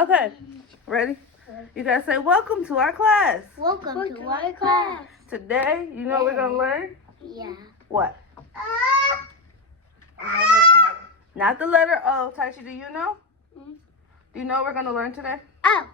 Okay, ready? You gotta say, welcome to our class. Welcome to our class. Today, you know what we're gonna learn? Yeah. What? Letter O. Not the letter O. Taichi, do you know? Hmm? Do you know what we're gonna learn today? Oh.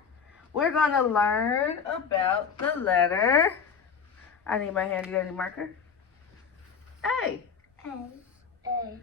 We're gonna learn about the letter. I need my handy dandy marker. A. A.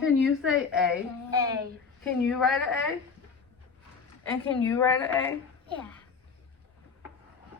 Can you say A? A. Can you write an A? And can you write an A? Yeah.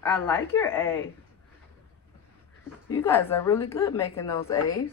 I like your A. You guys are really good making those A's.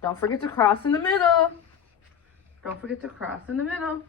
Don't forget to cross in the middle. Don't forget to cross in the middle.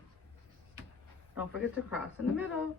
Don't forget to cross in the middle.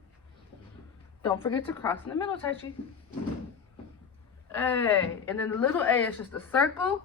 Don't forget to cross in the middle, Taichi. A. And then the little A is just a circle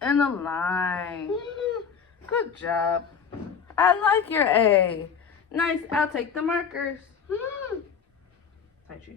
and a line. Good job. I like your A. Nice. I'll take the markers. Taichi.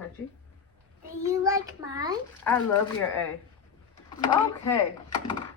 Taichi. Do you like mine? I love your A. Okay.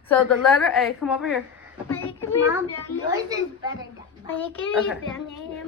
So the letter A, come over here. Mom, yours is better than mine. Okay.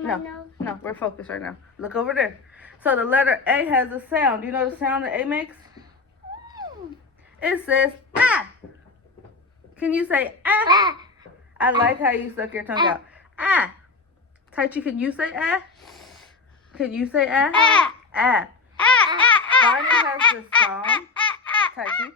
No, we're focused right now. Look over there. So the letter A has a sound. Do you know the sound that A makes? It says ah. Can you say ah? I like how you stuck your tongue out. Ah. Taichi, can you say ah? Can you say ah? Ah. Barney has this song. Taichi.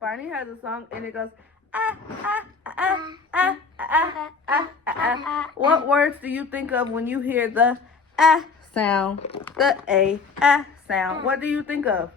Barney has a song and it goes ah, ah, ah, ah, ah, ah, ah. What words do you think of when you hear the ah sound? The A ah sound. What do you think of?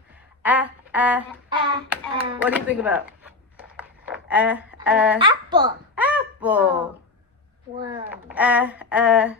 Ah, ah. What do you think about? Ah, ah. Apple. Apple. Wow. Ah, ah.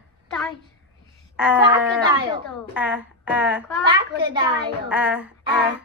Crocodile. Ah, ah. Crocodile. Ah, ah.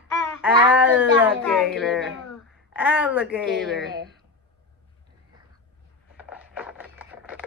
Alligator. Alligator.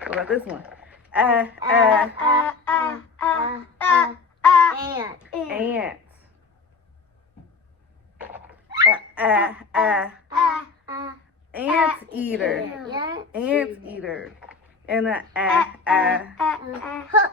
What about this one? Ah, ah. Ant. Ant. Ah, ah. Ant eater. Ant eater. And a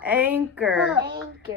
anchor.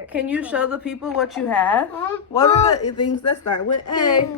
Can you show the people what you have? What are the things that start with A?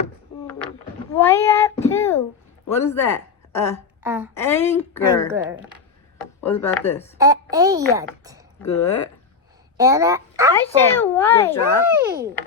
Why you have two? What is that? Anchor. What about this? An ant. Good. And an apple. I said why? Good job.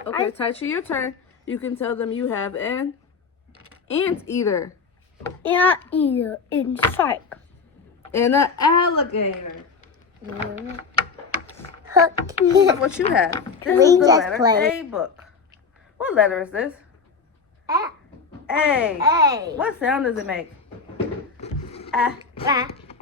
Okay, Taichi, your turn. You can tell them you have an ant eater. Ant eater in shark. And an alligator. Hook. Look what you have. This We is the just letter played. A book. What letter is this? A. A. What sound does it make? A.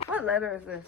What letter is this?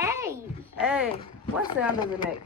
A. A. What sound does it make?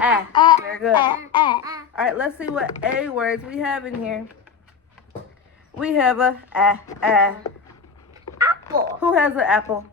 A. Very good. All right, let's see what A words we have in here. We have a Apple. Who has an apple?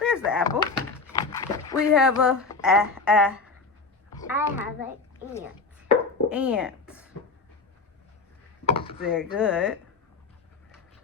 There's the apple. We have a I have an ant. ant. Very good.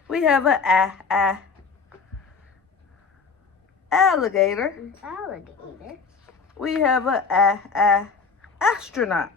We have a alligator. Alligator. We have a astronaut.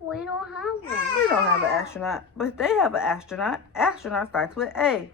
We don't have one. We don't have an astronaut, but they have an astronaut. Astronaut starts with A.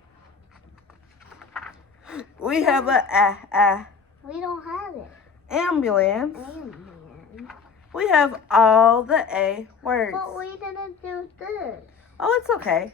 We have a We don't have it. ambulance. Alien. We have all the A words. But we didn't do this. Oh, it's okay.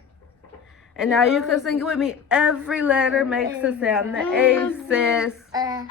And now you can sing it with me. Every letter makes a sound. The A says. I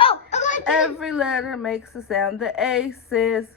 like Every letter makes a sound. The A says.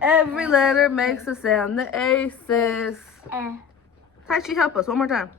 Every letter makes a sound. The A says. Taichi, help us one more time.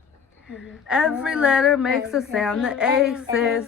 Every letter makes a sound. The A says.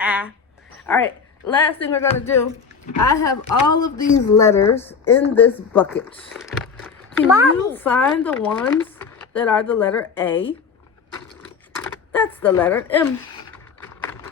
Ah. All right. Last thing we're gonna do. I have all of these letters in this bucket. Can you find the ones that are the letter A? That's the letter M.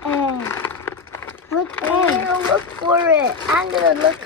I'm gonna look for it. I'm gonna look.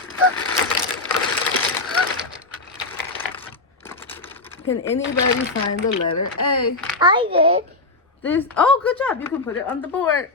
Can anybody find the letter A? I did. This, oh, good job. You can put it on the board.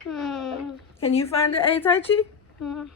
Can you find the A, Tai Chi? You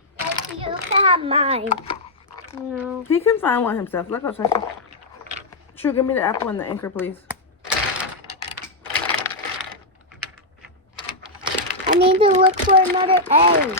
can have mine. No. He can find one himself. Let go, Tai Chi. True, give me the apple and the anchor, please. I need to look for another A.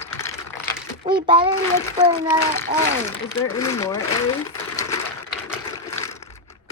We better look for another A. Is there any more A's?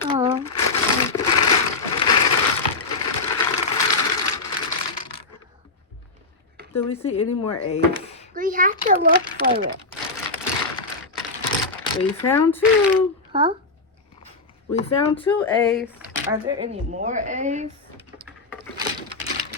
Oh. Do we see any more A's? We have to look for it. We found 2. Huh? We found 2 A's. Are there any more A's?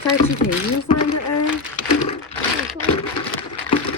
Tai Chi, can you find the A?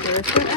There's the A.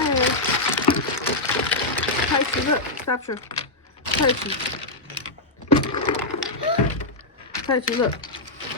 Tai Chi, look. Stop, True. Tai Chi. Tai Chi, look.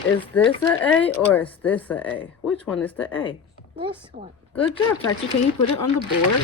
Is this a A or is this a A? Which one is the A? This one. Good job, Tai Chi. Can you put it on the board?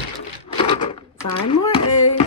Find more A's.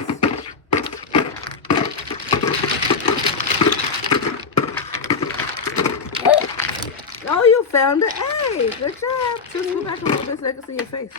Oh, you found the A. Good job. Just go back a little bit so I can see your face.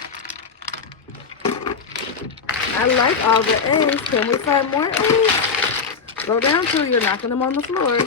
I like all the A's. Can we find more A's? Go down till you're knocking them on the floor.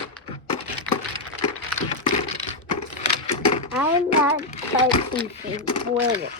I'm not fighting for it.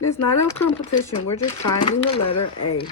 It's not a competition. We're just finding the letter A.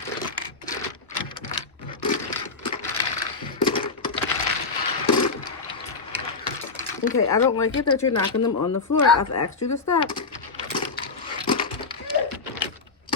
Okay, I don't like it that you're knocking them on the floor. I've asked you to stop.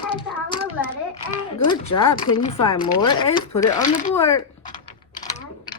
I found a letter A. Good job. Can you find more A's? Put it on the board.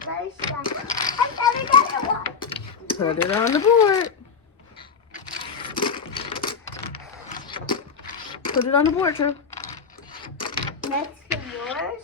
I found another one. Put it on the board. Put it on the board, True. Next to yours.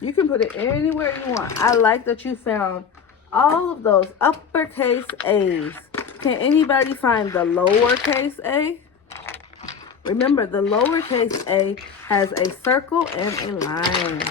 You can put it anywhere you want. I like that you found all of those uppercase A's. Can anybody find the lowercase A? Remember, the lowercase A has a circle and a line.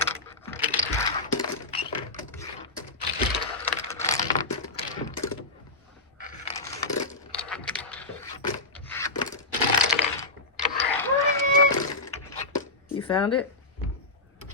You found it?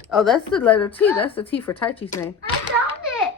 Oh, that's the letter T. That's the T for Tai Chi's name. I found it.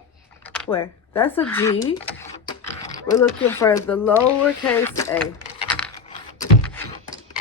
Where? That's a G. We're looking for the lowercase A.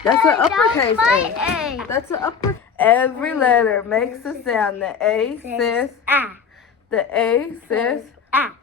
That's an uppercase A. That's an upper. Every letter makes a sound. The A says Ah. The A says Ah.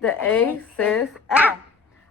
The A says ah.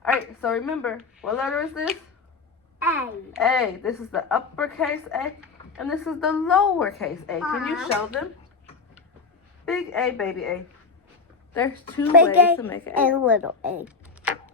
All right. So remember, what letter is this? A. A. This is the uppercase A, and this is the lowercase A. Can you show them? Big A, baby A. There's 2 Big ways A to make an A. and little A.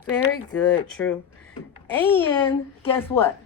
Very good, True. And guess what?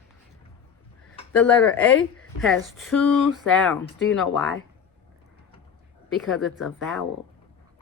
The letter A has 2 sounds. Do you know why? Because it's a vowel.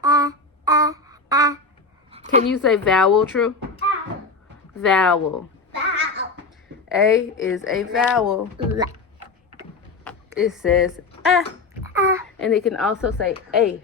Ah. Can you say vowel, True? Ah. Vowel. Bow. A is a vowel. It says ah. Ah. And it can also say A.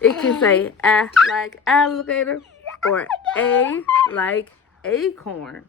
It can say A like alligator or A like acorn.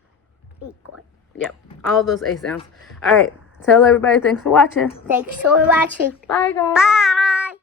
Acorn. Yep, all those A sounds. All right, tell everybody thanks for watching. Thanks for watching. Bye, guys. Bye.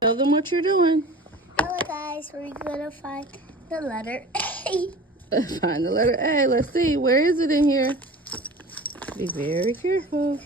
Tell them what you're doing. Hello guys, we're gonna find the letter A. Let's find the letter A. Let's see, where is it in here? Be very careful.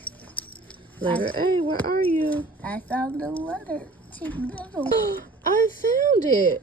Letter A, where are you? I found the letter. Too little. I found it.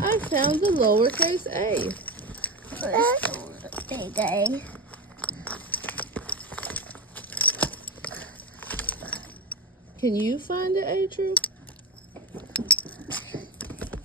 I found the lowercase A. First, big A. Can you find the A, True?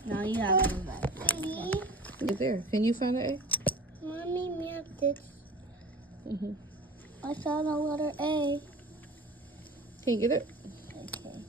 No, you have to let Right there. Can you find the A? Mommy, me have this. I found a letter A. Can you get it? Okay.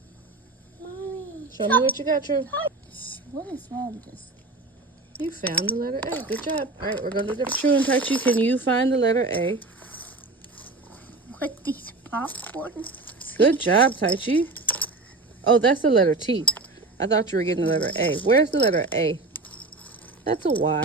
Mommy. Show me what you got, True. What is wrong with this? You found the letter A. Good job. All right, we're going to do True and Tai Chi. Can you find the letter A? With these popcorn? Good job, Tai Chi. Oh, that's the letter T. I thought you were getting the letter A. Where's the letter A? That's a Y.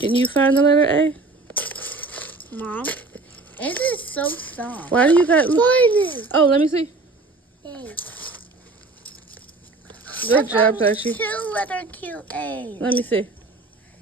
Can you find the letter A? Mom, it is so soft. Why do you got... Oh, let me see. A. Good job, Tachi. 2 letter Q A. Let me see.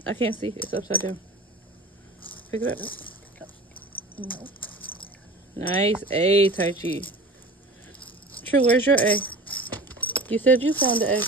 I can't see. It's upside down. Pick it up. No. Nice. A, Taichi. True, where's your A? You said you found the A.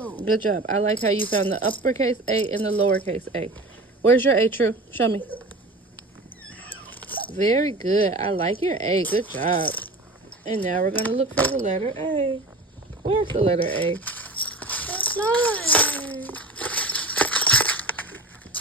Oh. Good job. I like how you found the uppercase A and the lowercase A. Where's your A, True? Show me. Very good. I like your A. Good job. And now we're going to look for the letter A. Where's the letter A? It's not.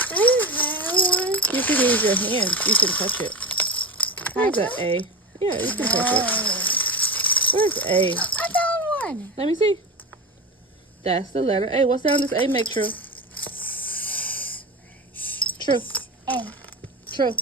I don't have one. You can use your hand. You can touch it. Where's the A? Yeah, you can touch it. Where's A? I found one. Let me see. That's the letter A. What sound does A make, True? True. A. True.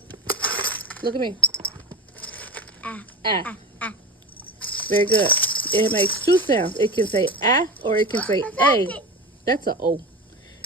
Look at me. Ah. Very good. It makes 2 sounds. It can say ah or it can say A. That's a O.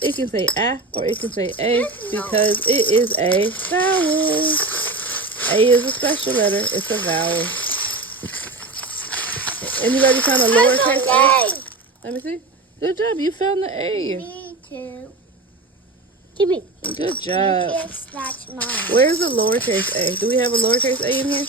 It can say ah or it can say A because it is a vowel. A is a special letter. It's a vowel. Anybody found a lowercase A? Let me see. Good job. You found the A. Me too. Give me. Good job. Yes, that's mine. Where's the lowercase A? Do we have a lowercase A in here?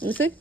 Let me see.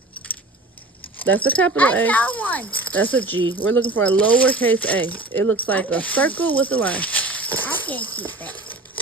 That's a capital A. I found one. That's a G. We're looking for a lowercase A. It looks like a circle with a line. I can't keep it.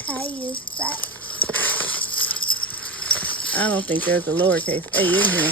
Can I use that? I don't think there's a lowercase A in here.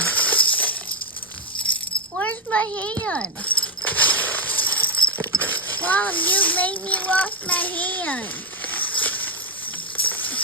Where's my hand? Mom, you made me wash my hand.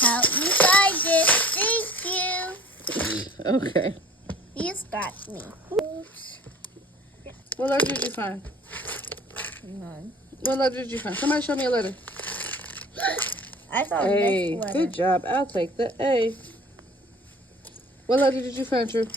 Help me find it. Thank you. Okay. You scratched me. Oops. What letter did you find? None. What letter did you find? Somebody show me a letter. I found A. this letter. Good job. I'll take the A. What letter did you find, True?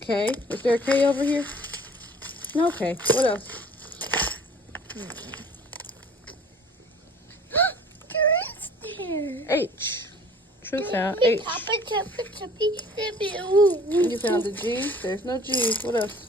K. Is there a K over here? No K. What else? There is there. H. True found H. You found the G. There's no G. What else?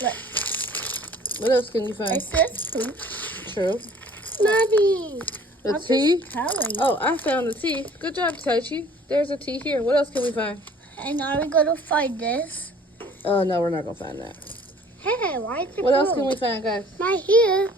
What? What else can you It find? says poop. True. Mommy. The I'm T. just telling. Oh, I found the T. Good job, Taichi. There's a T here. What else can we find? And are we going to find this? Oh, no, we're not going to find that. Hey, why is it What else can we find, guys? My here.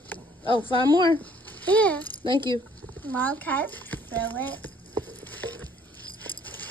Oh, find more. Here. Thank you. Mom, can I fill it?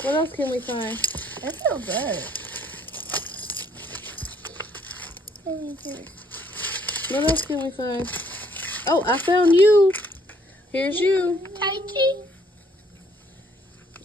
What else can we find? It feels good. What else can we find? Oh, I found you. Here's you. Taichi.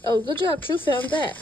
Oh, good job. True found that.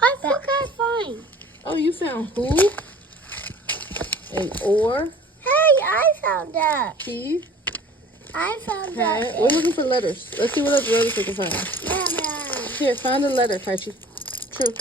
I forgot find. Oh, you found who? And or. Hey, I found that. P. I found Okay. that. We're looking for letters. Let's see what other letters we can find. Mama. Here, find a letter, Taichi. True.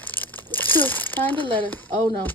True. Find a letter. Oh, no.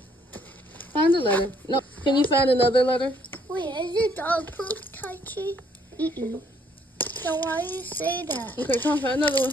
Find a letter. No. Can you find another letter? Wait, is it dog poop, Taichi? Mm-mm. So why you say that? Okay, come on, find another one.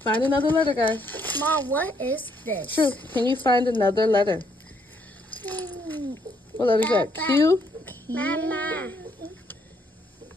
Find another letter, guys. Mom, what is this? True. Can you find another letter? What letter is that? Q? Mama.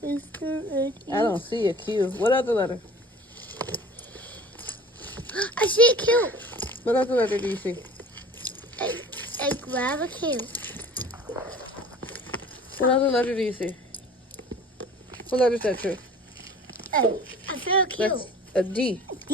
Is there an E? I don't see a Q. What other letter? I see a Q. What other letter do you see? I grab a Q. What other letter do you see? What letter is that, True? Oh, I feel a Q. That's a D. D.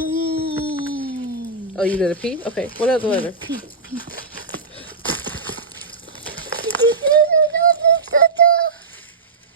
Oh, you did a P? Okay. What other letter? P.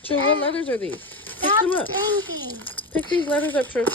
True, what letters are these? Pick them Stop up. thinking. Pick these letters up, True.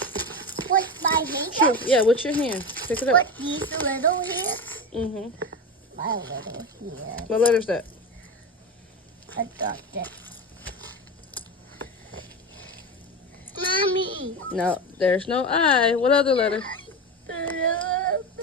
What, my makeup? True. Yeah, with your hand. Pick it up. What, these little here? Mm-hmm. My little here. What letter's that? I got this. Mommy. No, there's no I. What other letter?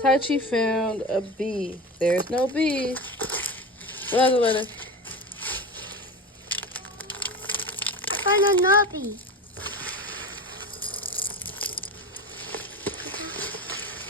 Taichi found a B. There's no B. What other letter? I found another B.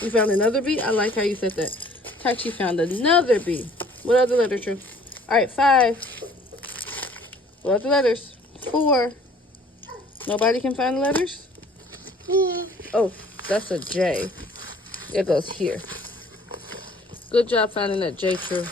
You found another B? I like how you said that. Taichi found another B. What other letter, True? All right, 5. What other letters? 4. Nobody can find the letters? Oh, that's a J. It goes here. Good job finding that J, True.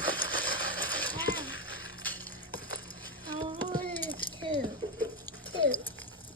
Two.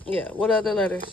Yeah, what other letters?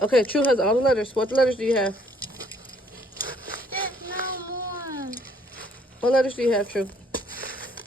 Okay, True has all the letters. What letters do you have? There's no more. What letters do you have, True?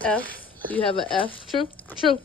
F. You have an F, True? True.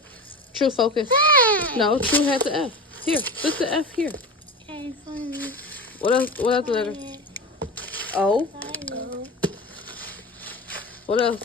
True, focus. Hey! No, True has the F. Here, put the F here. Okay, fine. What else? What other letter? O. O. What else?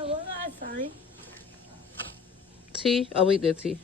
What did I find? T. Oh, we did T.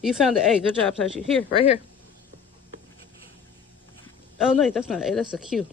You found the A. Good job, Taichi. Here, right here. Oh, no, that's not A. That's a Q.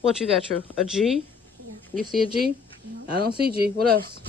What you got, True? A G? Yeah. You see a G? No. I don't see G. What else?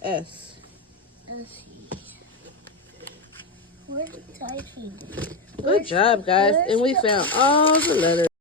S. Where's the typing? Good job, guys. And we found all the letters.